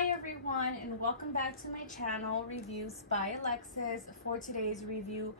Hi everyone, and welcome back to my channel, Reviews by Alexis. For today's review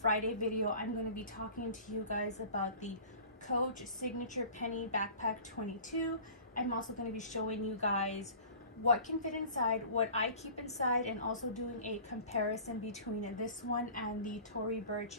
Friday video, I'm going to be talking to you guys about the Coach Signature Pennie Backpack 22. I'm also going to be showing you guys what can fit inside, what I keep inside, and also doing a comparison between this one and the Tory Burch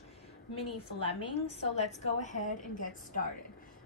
Mini Fleming. So let's go ahead and get started.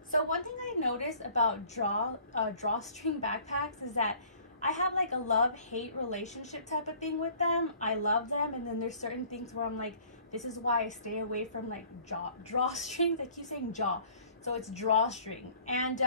So one thing I noticed about drawstring backpacks is that I have like a love-hate relationship type of thing with them. I love them, and then there's certain things where I'm like, this is why I stay away from like drawstrings. I keep saying jaw, so it's drawstring. And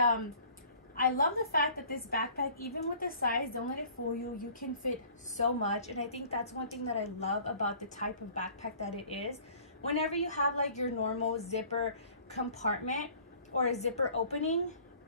I love the fact that this backpack, even with the size, don't let it fool you, you can fit so much. And I think that's one thing that I love about the type of backpack that it is. Whenever you have like your normal zipper compartment or a zipper opening,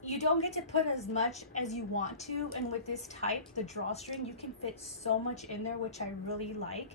you don't get to put as much as you want to, and with this type, the drawstring, you can fit so much in there, which I really like.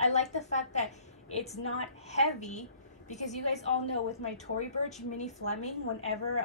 I like the fact that it's not heavy, because you guys all know with my Tory Burch Mini Fleming, whenever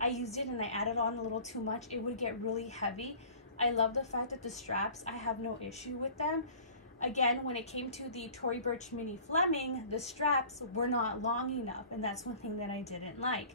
I used it and I added on a little too much, it would get really heavy. I love the fact that the straps, I have no issue with them. Again, when it came to the Tory Burch Mini Fleming, the straps were not long enough, and that's one thing that I didn't like.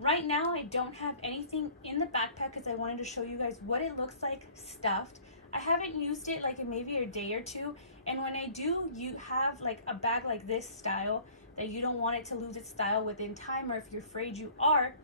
Right now, I don't have anything in the backpack because I wanted to show you guys what it looks like stuffed. I haven't used it like in maybe a day or two, and when I do, you have like a bag like this style that you don't want it to lose its style within time, or if you're afraid you are,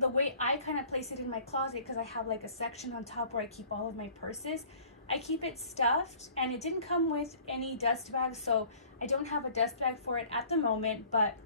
the way I kind of place it in my closet, because I have like a section on top where I keep all of my purses, I keep it stuffed, and it didn't come with any dust bags, so I don't have a dust bag for it at the moment, but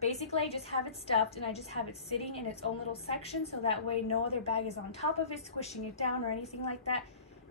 basically, I just have it stuffed, and I just have it sitting in its own little section, so that way no other bag is on top of it, squishing it down or anything like that.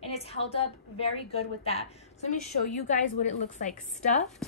And it's held up very good with that. So let me show you guys what it looks like stuffed.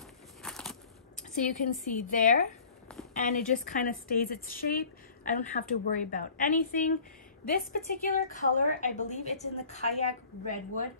So you can see there, and it just kind of stays its shape. I don't have to worry about anything. This particular color, I believe it's in the Kayak Redwood.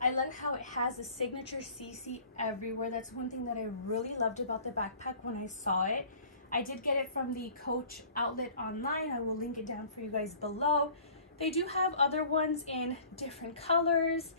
I like how it has the signature CC everywhere. That's one thing that I really loved about the backpack when I saw it. I did get it from the Coach outlet online. I will link it down for you guys below. They do have other ones in different colors.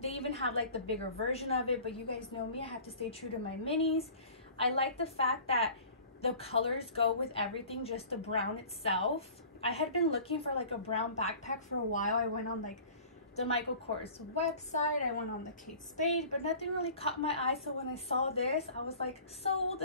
They even have like the bigger version of it, but you guys know me, I have to stay true to my minis. I like the fact that the colors go with everything, just the brown itself. I had been looking for like a brown backpack for a while. I went on like the Michael Kors website, I went on the Kate Spade, but nothing really caught my eye. So when I saw this, I was like, sold.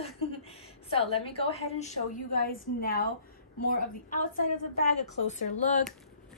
So let me go ahead and show you guys now more of the outside of the bag, a closer look.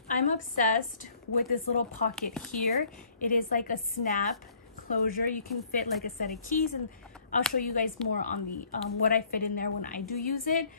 I'm obsessed with this little pocket here. It is like a snap closure. You can fit like a set of keys, and I'll show you guys more on the what I fit in there when I do use it.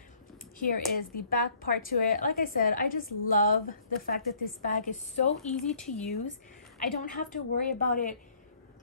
Here is the back part to it. Like I said, I just love the fact that this bag is so easy to use. I don't have to worry about it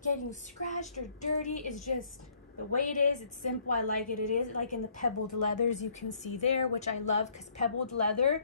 getting scratched or dirty. It's just the way it is. It's simple. I like it. It is like in the pebbled leathers, you can see there, which I love, because pebbled leather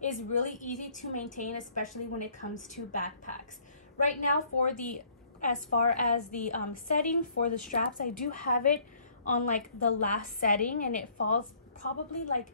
is really easy to maintain, especially when it comes to backpacks. Right now, for the as far as the setting for the straps, I do have it on like the last setting, and it falls probably like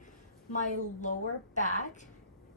my lower back,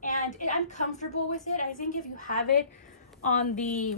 and I'm comfortable with it. I think if you have it on the,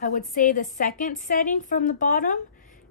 I would say the second setting from the bottom,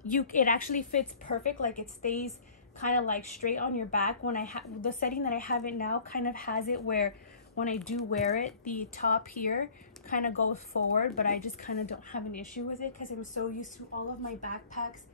it actually fits perfect. Like it stays kind of like straight on your back. When I have the setting that I have it now, kind of has it where when I do wear it, the top here kind of goes forward, but I just kind of don't have an issue with it because I'm so used to all of my backpacks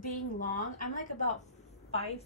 being long. I'm like about 5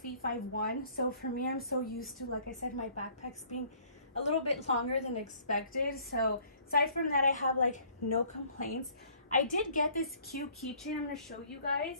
feet 5'1", so for me, I'm so used to, like I said, my backpacks being a little bit longer than expected. So aside from that, I have like no complaints. I did get this cute keychain. I'm going to show you guys.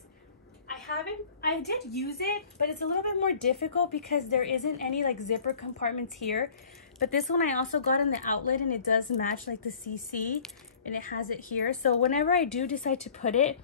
I did use it, but it's a little bit more difficult because there isn't any like zipper compartments here. But this one I also got in the outlet, and it does match like the CC, and it has it here. So whenever I do decide to put it,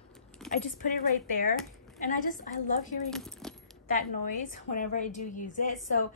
I just put it right there, and I love hearing that noise whenever I do use it. So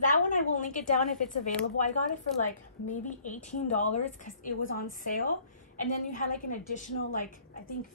that one, I will link it down if it's available. I got it for like maybe $18 because it was on sale, and then you had like an additional like I think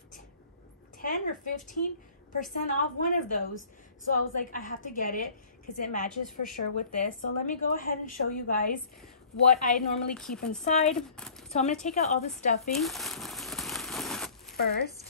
10 or 15% off one of those. So I was like, I have to get it because it matches for sure with this. So let me go ahead and show you guys what I normally keep inside. So I'm going to take out all the stuffing first.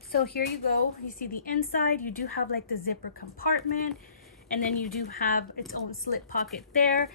So here you go. You see the inside. You do have like the zipper compartment, and then you do have its own slip pocket there.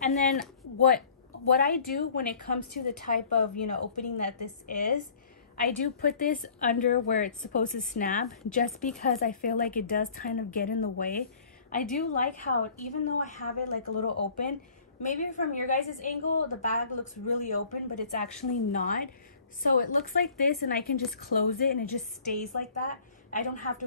And then what I do when it comes to the type of, you know, opening that this is, I do put this under where it's supposed to snap, just because I feel like it does kind of get in the way. I do like how, even though I have it like a little open, maybe from your guys' angle, the bag looks really open, but it's actually not. So it looks like this, and I can just close it and it just stays like that. I don't have to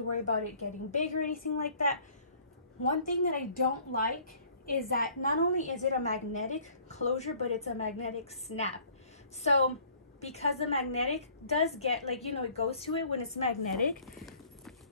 worry about it getting big or anything like that. One thing that I don't like is that not only is it a magnetic closure, but it's a magnetic snap. So because the magnetic does get, like, you know, it goes to it when it's magnetic.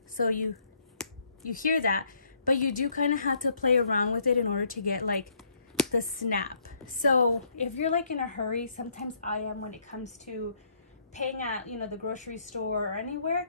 So you hear that, but you do kind of have to play around with it in order to get like the snap. So if you're like in a hurry, sometimes I am when it comes to paying at, you know, the grocery store or anywhere,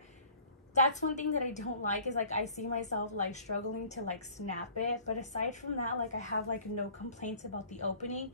that's one thing that I don't like, is like I see myself like struggling to like snap it. But aside from that, like I have like no complaints about the opening.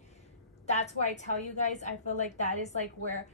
That's why I tell you guys, I feel like that is like where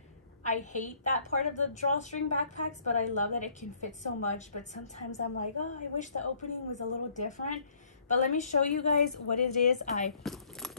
I hate that part of the drawstring backpacks, but I love that it can fit so much. But sometimes I'm like, oh, I wish the opening was a little different. But let me show you guys what it is I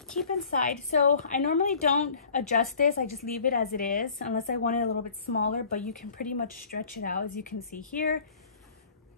keep inside. So I normally don't adjust this. I just leave it as it is, unless I want it a little bit smaller, but you can pretty much stretch it out, as you can see here.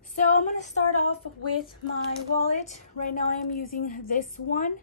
So I'm going to start off with my wallet. Right now I am using this one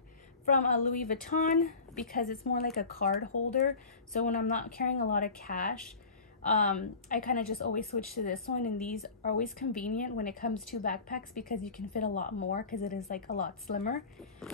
from Louis Vuitton, because it's more like a card holder. So when I'm not carrying a lot of cash, I kind of just always switch to this one, and these are always convenient when it comes to backpacks because you can fit a lot more because it is like a lot slimmer.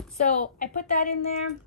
So I put that in there.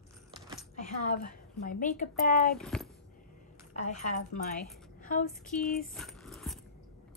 I have my makeup bag. I have my house keys.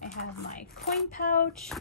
I have my coin pouch.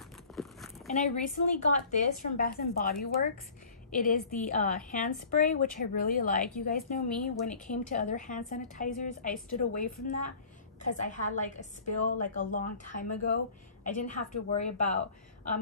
And I recently got this from Bath & Body Works. It is the hand spray, which I really like. You guys know me, when it came to other hand sanitizers, I stood away from that because I had like a spill like a long time ago. I didn't have to worry about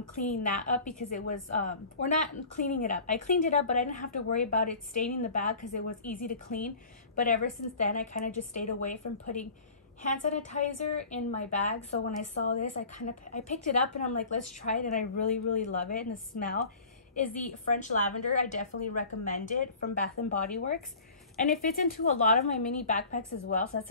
cleaning that up because it was, or not cleaning it up. I cleaned it up, but I didn't have to worry about it staining the bag because it was easy to clean. But ever since then, I kind of just stayed away from putting hand sanitizer in my bag. So when I saw this, I picked it up and I'm like, let's try it. And I really, really love it. And the smell is the French lavender. I definitely recommend it, from Bath & Body Works. And it fits into a lot of my mini backpacks as well. So that's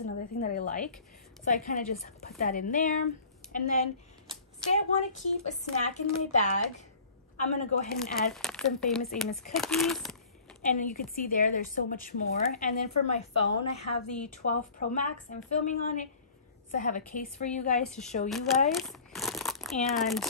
another thing that I like. So I kind of just put that in there. And then say I want to keep a snack in my bag, I'm going to go ahead and add some Famous Amos cookies. And you can see there's so much more. And then for my phone, I have the 12 Pro Max. I'm filming on it, so I have a case for you guys to show you guys. And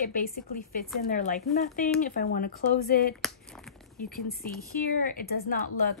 it basically fits in there like nothing. If I want to close it, you can see here, it does not look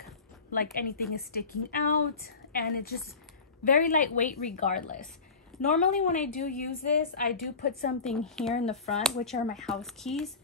like anything is sticking out. And it's just very lightweight regardless. Normally when I do use this, I do put something here in the front, which are my house keys.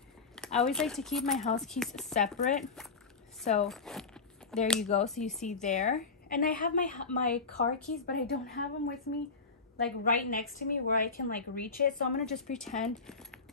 I always like to keep my house keys separate. So there you go. So you see there. And I have my car keys, but I don't have them with me, like right next to me where I can like reach it. So I'm going to just pretend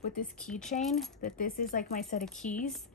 with this keychain that this is like my set of keys.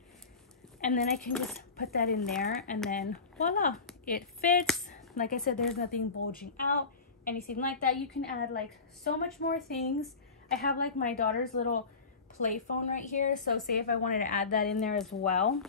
And then I can just put that in there, and then voila, it fits. Like I said, there's nothing bulging out, anything like that. You can add like so much more things. I have like my daughter's little play phone right here, so say if I wanted to add that in there as well,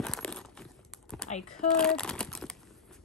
I could.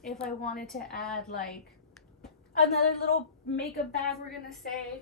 If I wanted to add like another little makeup bag, we're gonna say,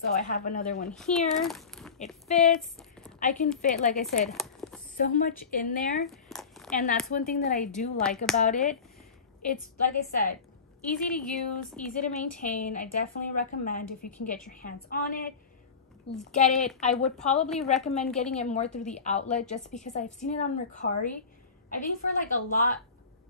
so I have another one here. It fits. I can fit, like I said, so much in there, and that's one thing that I do like about it. It's, like I said, easy to use, easy to maintain. I definitely recommend, if you can get your hands on it, get it. I would probably recommend getting it more through the outlet, just because I've seen it on Mercari, I think for like a lot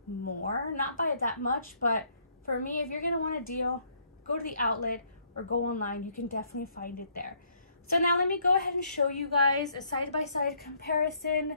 more, not by that much, but for me, if you're gonna want a deal, go to the outlet or go online. You can definitely find it there. So now let me go ahead and show you guys a side-by-side comparison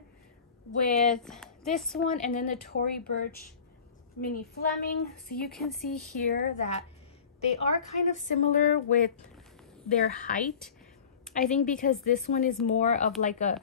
with this one and then the Tory Burch Mini Fleming. So you can see here that they are kind of similar with their height. I think because this one is more of like a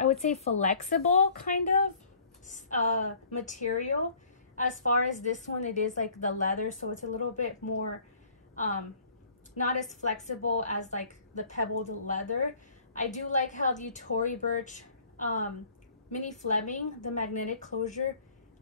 I would say flexible kind of material. As far as this one, it is like the leather, so it's a little bit more not as flexible as like the pebbled leather. I do like how the Tory Burch mini Fleming, the magnetic closure,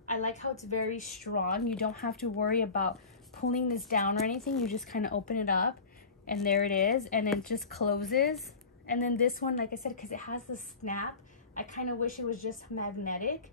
I like how it's very strong. You don't have to worry about pulling this down or anything. You just kind of open it up and there it is, and it just closes. And then this one, like I said, because it has the snap, I kind of wish it was just magnetic.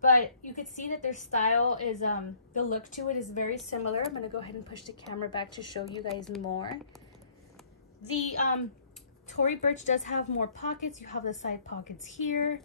But you could see that their style is, the look to it is very similar. I'm going to go ahead and push the camera back to show you guys more. The Tory Burch does have more pockets. You have the side pockets here.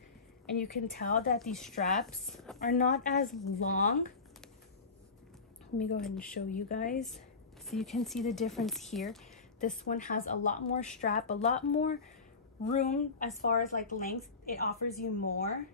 And you can tell that these straps are not as long. Let me go ahead and show you guys. So you can see the difference here. This one has a lot more strap, a lot more room as far as like length. It offers you more.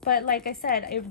But like I said, it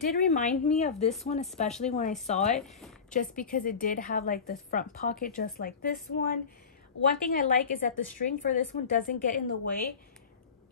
did remind me of this one, especially when I saw it, just because it did have like the front pocket just like this one. One thing I like is that the string for this one doesn't get in the way.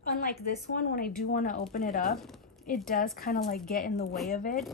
Unlike this one, when I do want to open it up, it does kind of like get in the way of it.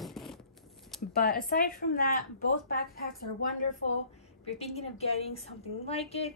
But aside from that, both backpacks are wonderful. If you're thinking of getting something like it,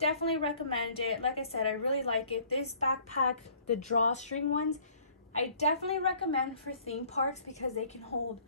definitely recommend it. Like I said, I really like it. This backpack, the drawstring ones, I definitely recommend for theme parks because they can hold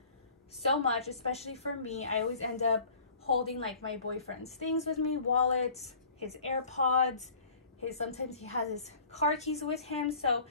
so much, especially for me. I always end up holding like my boyfriend's things with me, wallets, his AirPods, sometimes he has his car keys with him. So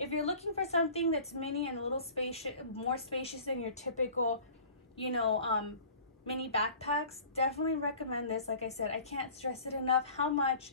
if you're looking for something that's mini and a little spacious, more spacious than your typical, you know, mini backpacks, definitely recommend this. Like I said, I can't stress it enough how much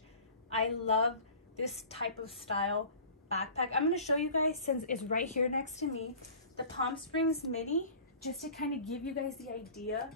I love this type of style backpack. I'm going to show you guys, since it's right here next to me, the Palm Springs mini, just to kind of give you guys the idea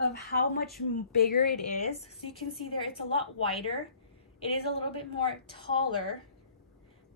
of how much bigger it is. So you can see there, it's a lot wider. It is a little bit more taller,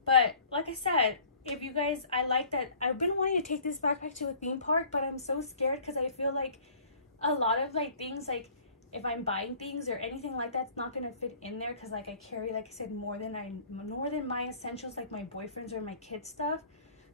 but like I said, if you guys, I like that. I've been wanting to take this backpack to a theme park, but I'm so scared because I feel like a lot of like things, like if I'm buying things or anything like that, it's not gonna fit in there because like I carry, like I said, more than my essentials, like my boyfriend's or my kids' stuff.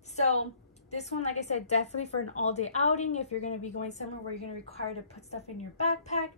So this one, like I said, definitely for an all-day outing. If you're gonna be going somewhere where you're gonna require to put stuff in your backpack,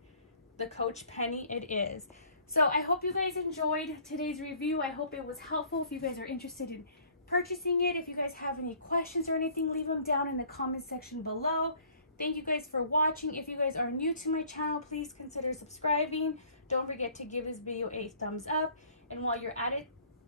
the Coach Pennie it is. So I hope you guys enjoyed today's review. I hope it was helpful. If you guys are interested in purchasing it, if you guys have any questions or anything, leave them down in the comment section below. Thank you guys for watching. If you guys are new to my channel, please consider subscribing. Don't forget to give this video a thumbs up. And while you're at it,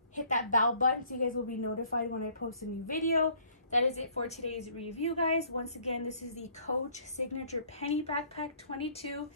hit that bell button so you guys will be notified when I post a new video. That is it for today's review, guys. Once again, this is the Coach Signature Pennie Backpack 22,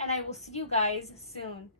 and I will see you guys soon.